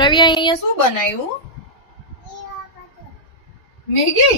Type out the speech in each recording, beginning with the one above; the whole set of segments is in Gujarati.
શ્રવ્યા અહીંયા શું બનાવ્યું? મેગી.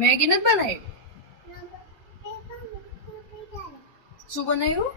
મેગી નથી બનાવી. શું બનાવ્યું?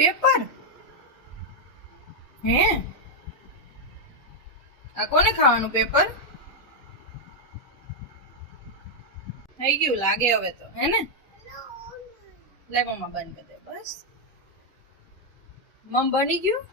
પેપર. હે આ કોને ખાવાનું પેપર? થઈ ગયું લાગે હવે તો, હે ને? લે મમ્મા બંધ કરી દે બસ. મમ બની ગયું.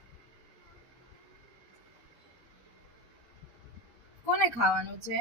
કોને ખાવાનું છે?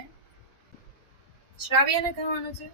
શ્રાવ્યાને ખાવાનું છે.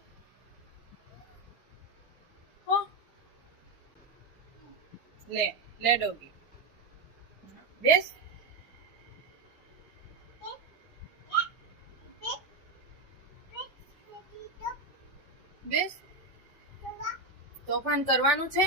લે લે ડોગી બેસ. બેસ. તોફાન કરવાનું છે.